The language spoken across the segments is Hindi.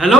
हेलो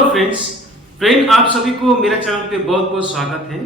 फ्रेंड आप सभी को मेरे चैनल पे बहुत बहुत स्वागत है।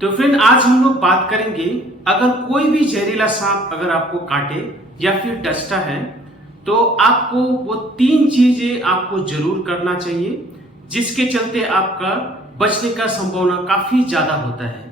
तो फ्रेंड आज हम लोग बात करेंगे, अगर कोई भी जहरीला सांप अगर आपको काटे या फिर डसता है तो आपको वो 3 चीजें आपको जरूर करना चाहिए, जिसके चलते आपका बचने का संभावना काफी ज्यादा होता है।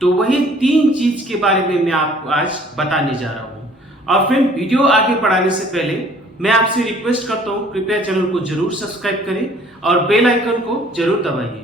तो वही 3 चीज के बारे में मैं आपको आज बताने जा रहा हूँ। और फ्रेंड वीडियो आगे बढ़ाने से पहले मैं आपसे रिक्वेस्ट करता हूं, कृपया चैनल को जरूर सब्सक्राइब करें और बेल आइकन को जरूर दबाइए।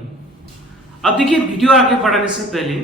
अब देखिए, वीडियो आगे बढ़ाने से पहले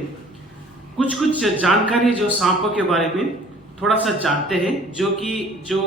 कुछ जानकारी जो सांपों के बारे में थोड़ा सा जानते हैं, जो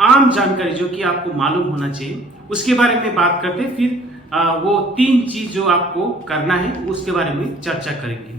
आम जानकारी जो कि आपको मालूम होना चाहिए, उसके बारे में बात करते हैं। फिर वो 3 चीज जो आपको करना है उसके बारे में चर्चा करेंगे।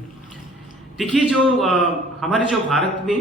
देखिए, हमारे भारत में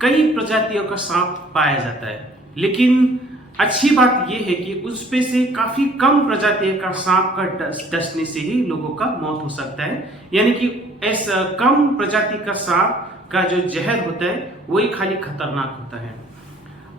कई प्रजातियों का सांप पाया जाता है, लेकिन अच्छी बात यह है कि उसपे से काफी कम प्रजातियों का सांप का डसने से ही लोगों का मौत हो सकता है। यानी कि ऐसा कम प्रजाति का सांप का जो जहर होता है वही खाली खतरनाक होता है।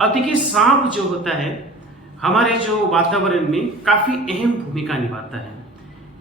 अब देखिए, सांप जो होता है हमारे वातावरण में काफी अहम भूमिका निभाता है।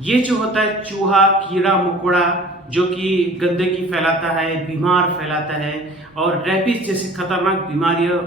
ये जो होता है चूहा, कीड़ा मकोड़ा जो कि गंदगी फैलाता है, बीमार फैलाता है और रेबीज जैसी खतरनाक बीमारियां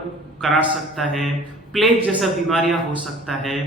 करा सकता है, प्लेग जैसा बीमारियां हो सकता है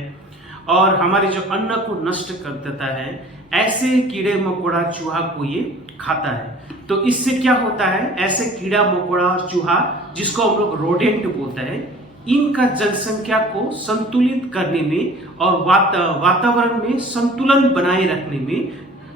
और हमारे अन्न को नष्ट कर देता है। ऐसे कीड़े मकोड़ा चूहा को ये खाता है। तो इससे क्या होता है, ऐसे कीड़ा मकोड़ा और चूहा जिसको हम लोग रोडेंट बोलते हैं, इनका जनसंख्या को संतुलित करने में और वातावरण में संतुलन बनाए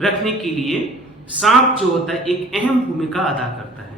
रखने के लिए सांप जो होता है एक अहम भूमिका अदा करता है।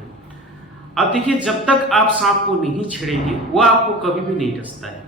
अब देखिए, जब तक आप सांप को नहीं छेड़ेंगे वो आपको कभी भी नहीं डसता है।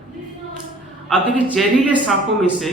अब देखिए, जहरीले सांपों में से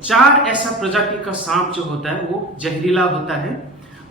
4 ऐसा प्रजाति का सांप जो होता है वो जहरीला होता है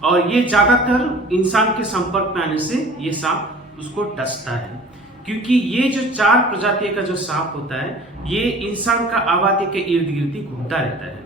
और ये ज्यादातर इंसान के संपर्क में आने से ये सांप उसको डसता है। क्योंकि ये जो 4 प्रजातियों का जो सांप होता है ये इंसान का आबादी के इर्द गिर्द ही घूमता रहता है।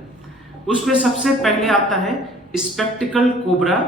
उसमें सबसे पहले आता है स्पेक्टिकल कोबरा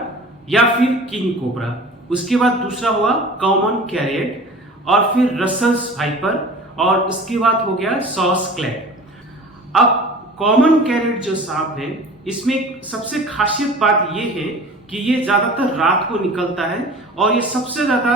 या फिर किंग कोबरा, उसके बाद दूसरा हुआ कॉमन कैरेट और फिर रसल्स वाइपर और उसके बाद हो गया सॉस क्लैड। अब कॉमन कैरेट जो सांप है इसमें सबसे खासियत बात यह है कि ये ज्यादातर रात को निकलता है और ये सबसे ज्यादा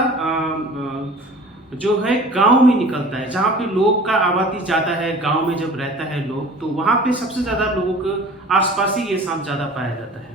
जो है गांव में निकलता है, जहां पे लोग का आबादी ज्यादा है। गांव में जब रहता है लोग तो वहां पे सबसे ज्यादा लोगों के आसपास ही ये सांप ज्यादा पाया जाता है।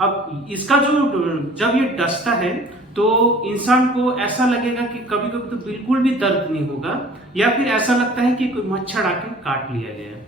अब इसका जब ये डसता है तो इंसान को ऐसा लगेगा कि कभी कभी तो बिल्कुल भी दर्द नहीं होगा या फिर ऐसा लगता है कि कोई मच्छर आके काट लिया गया है।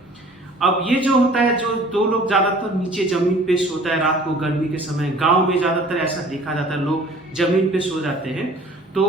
अब ये जो होता है, जो 2 लोग ज्यादातर नीचे जमीन पे सोता है रात को गर्मी के समय, गांव में ज्यादातर ऐसा देखा जाता है, लोग जमीन पे सो जाते हैं। तो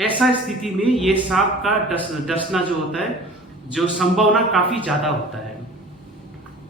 ऐसा स्थिति में ये सांप का डसना जो होता है, जो संभावना काफी ज्यादा होता है।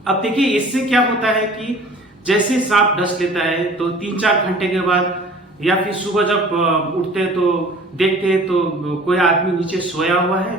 अब देखिए, इससे क्या होता है कि जैसे सांप डस लेता है तो 3-4 घंटे के बाद या फिर सुबह जब उठते हैं तो देखते हैं तो कोई आदमी नीचे सोया हुआ है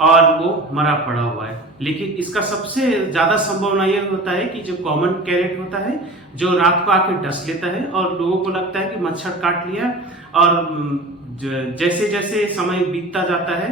और वो मरा पड़ा हुआ है। लेकिन इसका सबसे ज्यादा संभावना यह होता है कि जो कॉमन कैरेट होता है जो रात को आके डस लेता है और लोगों को लगता है कि मच्छर काट लिया, और जैसे जैसे समय बीतता जाता है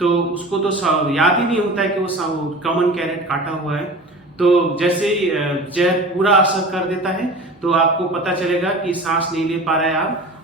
तो उसको तो याद ही नहीं होता है कि वो कॉमन कैरेट काटा हुआ है। तो जैसे ही जहर पूरा असर कर देता है तो आपको पता चलेगा कि सांस नहीं ले पा रहे हैं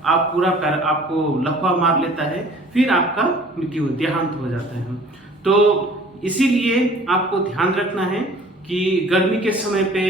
आप पूरा आपको लकवा मार लेता है, फिर आपका मृत्यु देहांत हो जाता है। तो इसीलिए आपको ध्यान रखना है कि गर्मी के समय पे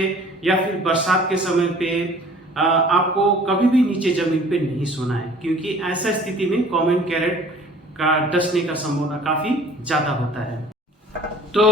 या फिर बरसात के समय पे आपको कभी भी नीचे जमीन पे नहीं सोना है, क्योंकि ऐसा स्थिति में कॉमन कैरेट का डसने का संभावना काफी ज्यादा होता है। तो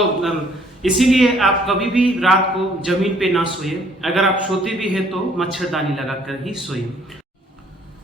इसीलिए आप कभी भी रात को जमीन पे ना सोइए, अगर आप सोते भी हैं तो मच्छरदानी लगाकर ही सोइए।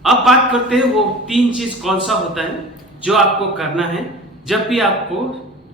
अब बात करते हैं वो 3 चीज कौन सा होता है जो आपको करना है जब भी आपको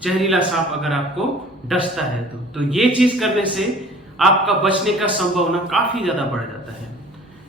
जहरीला सांप अगर आपको डसता है तो ये चीज करने से आपका बचने का संभावना काफी ज्यादा बढ़ जाता है।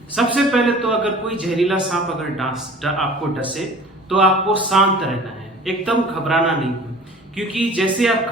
सबसे पहले तो अगर कोई जहरीला सांप अगर आपको डसे तो आपको शांत रहना है, एकदम घबराना नहीं है। क्योंकि जैसे आप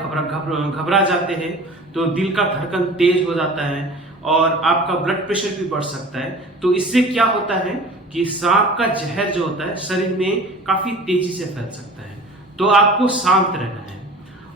घबरा जाते हैं तो दिल का धड़कन तेज हो जाता है और आपका ब्लड प्रेशर भी बढ़ सकता है। तो इससे क्या होता है कि सांप का जहर जो होता है शरीर में काफी तेजी से फैल सकता है। तो आपको शांत रहना है।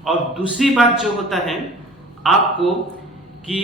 और दूसरी बात जो होता है, आपको कि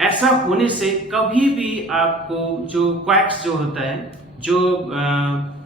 ऐसा होने से कभी भी आपको जो क्वैक्स जो होता है, जो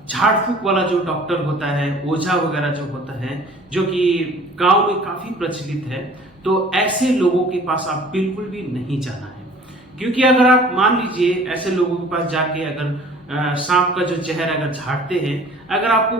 झाड़ फूक वाला जो डॉक्टर होता है, ओझा वगैरह जो होता है, जो कि गांव में काफी प्रचलित है, तो ऐसे लोगों के पास आप बिल्कुल भी नहीं जाना है। क्योंकि अगर आप मान लीजिए ऐसे लोगों के पास जाके अगर सांप का जो जहर अगर झाड़ते हैं, अगर आपको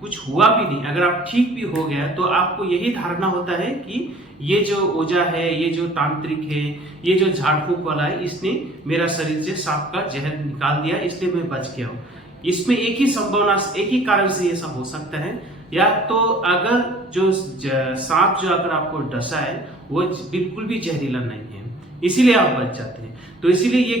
कुछ हुआ भी नहीं, अगर आप ठीक भी हो गया, तो आपको यही धारणा होता है कि ये जो ओझा है, ये जो तांत्रिक है, ये जो झाड़ फूक वाला है, इसने मेरा शरीर से सांप का जहर निकाल दिया, इसलिए मैं बच गया हूँ। इसमें एक ही संभावना, एक ही कारण से ऐसा हो सकता है, या तो अगर जो सांप जो अगर आपको डसा है वो बिल्कुल भी जहरीला नहीं है, इसीलिए आप बच जाते हैं। तो इसीलिए ये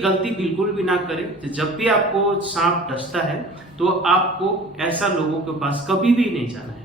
गलती बिल्कुल भी ना करें। जब भी आपको सांप डसता है तो आपको ऐसा लोगों के पास कभी भी नहीं जाना है।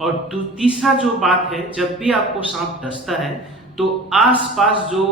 और तीसरा जो बात है, जब भी आपको सांप डसता है तो आसपास जो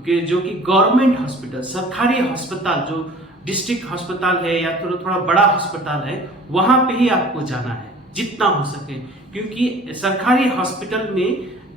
कि गवर्नमेंट हॉस्पिटल, सरकारी अस्पताल, जो डिस्ट्रिक्ट अस्पताल है या थोड़ा बड़ा अस्पताल है, वहां पे ही आपको जाना है जितना हो सके। क्योंकि सरकारी हॉस्पिटल में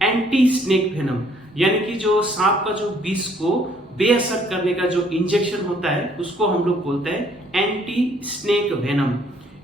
एंटी स्नेक वेनम, यानी कि जो सांप का जो विष को बेअसर करने का जो इंजेक्शन होता है, उसको हम लोग बोलते हैं एंटी स्नेक वेनम।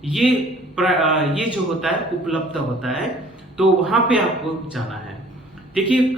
ये जो होता है उपलब्ध होता है, तो वहां पे आपको जाना है। देखिए,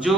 जो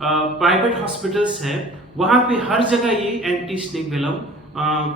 प्राइवेट हॉस्पिटल्स है वहां पे हर जगह ये एंटी स्नेक वेनम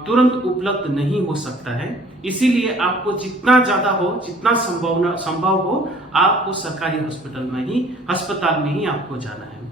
तुरंत उपलब्ध नहीं हो सकता है। इसीलिए आपको जितना ज्यादा हो, जितना संभव हो, आपको सरकारी अस्पताल में ही आपको जाना है।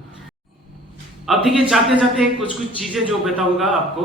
अब देखिए, जाते जाते कुछ चीजें जो बताऊंगा आपको,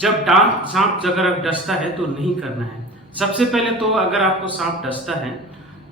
जब सांप अगर डसता है तो नहीं करना है। सबसे पहले तो अगर आपको सांप डसता है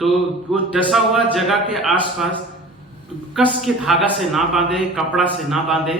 तो वो डसा हुआ जगह के आसपास कस के धागा से ना बांधे, कपड़ा से ना बांधे,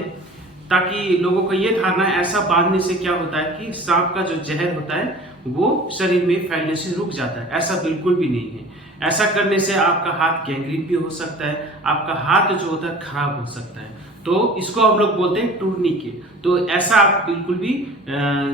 ताकि लोगों को ये धारणा है ऐसा बांधने से क्या होता है कि सांप का जो जहर होता है वो शरीर में फैलने से रुक जाता है। ऐसा बिल्कुल भी नहीं है। ऐसा करने से आपका हाथ गैंग्रीन भी हो सकता है, आपका हाथ जो होता है खराब हो सकता है। तो इसको हम लोग बोलते हैं टूर्निकेट। तो ऐसा आप बिल्कुल भी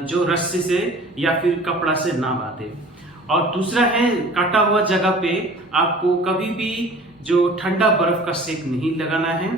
जो रस्सी से या फिर कपड़ा से ना बांधे। और दूसरा है, काटा हुआ जगह पे आपको कभी भी जो ठंडा बर्फ का सेक नहीं लगाना है।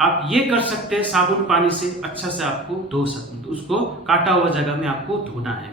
आप ये कर सकते हैं, साबुन पानी से अच्छा से आपको धो सकते, तो उसको काटा हुआ जगह में आपको धोना है।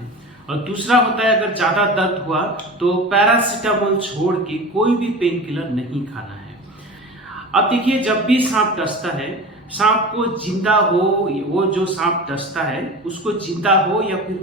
और दूसरा होता है, अगर ज्यादा दर्द हुआ तो पैरासीटामोल छोड़ के कोई भी पेन किलर नहीं खाना है। अब देखिए, जब भी सांप डसता है, सांप को जिंदा हो, वो जो सांप डसता है उसको जिंदा हो या फिर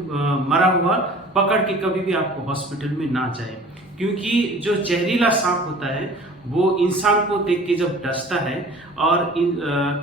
मरा हुआ पकड़ के कभी भी आपको हॉस्पिटल में ना जाए। क्योंकि जो जहरीला सांप होता है वो इंसान को देख के जब डसता है, और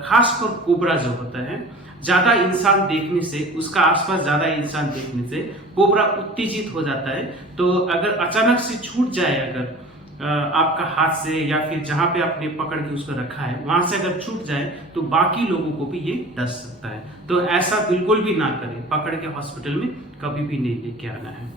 खासकर कोबरा जो होता है, ज्यादा इंसान देखने से, उसका आसपास ज्यादा इंसान देखने से कोबरा उत्तेजित हो जाता है। तो अगर अचानक से छूट जाए, अगर आपका हाथ से या फिर जहां पे आपने पकड़ के उसको रखा है वहां से अगर छूट जाए तो बाकी लोगों को भी ये डस सकता है। तो ऐसा बिल्कुल भी ना करें, पकड़ के हॉस्पिटल में कभी भी नहीं लेके आना है।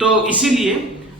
तो इसीलिए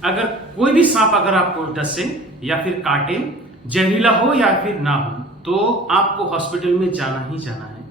अगर कोई भी सांप अगर आपको डसे या फिर काटे, जहरीला हो या फिर ना हो, तो आपको हॉस्पिटल में जाना ही जाना है।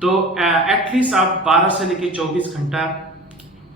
तो एटलीस्ट आप 12 से लेकर 24 घंटा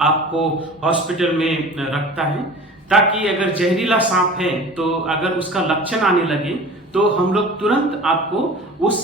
आपको हॉस्पिटल में रखता है, ताकि अगर जहरीला सांप है तो अगर उसका लक्षण आने लगे तो हम लोग तुरंत आपको उस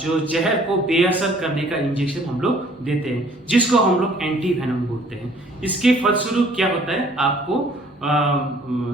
जो जहर को बेअसर करने का इंजेक्शन हम लोग देते हैं, जिसको हम लोग एंटी वेनम बोलते हैं। इसके फलस्वरूप क्या होता है, आपको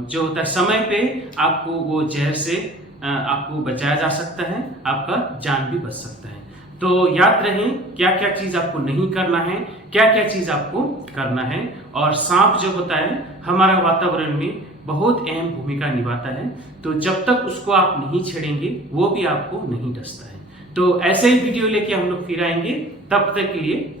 जो होता है समय पे आपको वो जहर से आपको बचाया जा सकता है, आपका जान भी बच सकता है। तो याद रहे क्या क्या चीज आपको नहीं करना है, क्या क्या चीज आपको करना है। और सांप जो होता है हमारा वातावरण में बहुत अहम भूमिका निभाता है, तो जब तक उसको आप नहीं छेड़ेंगे वो भी आपको नहीं डसता है। तो ऐसे ही वीडियो लेके हम लोग फिर आएंगे, तब तक के लिए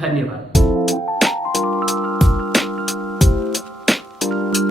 धन्यवाद।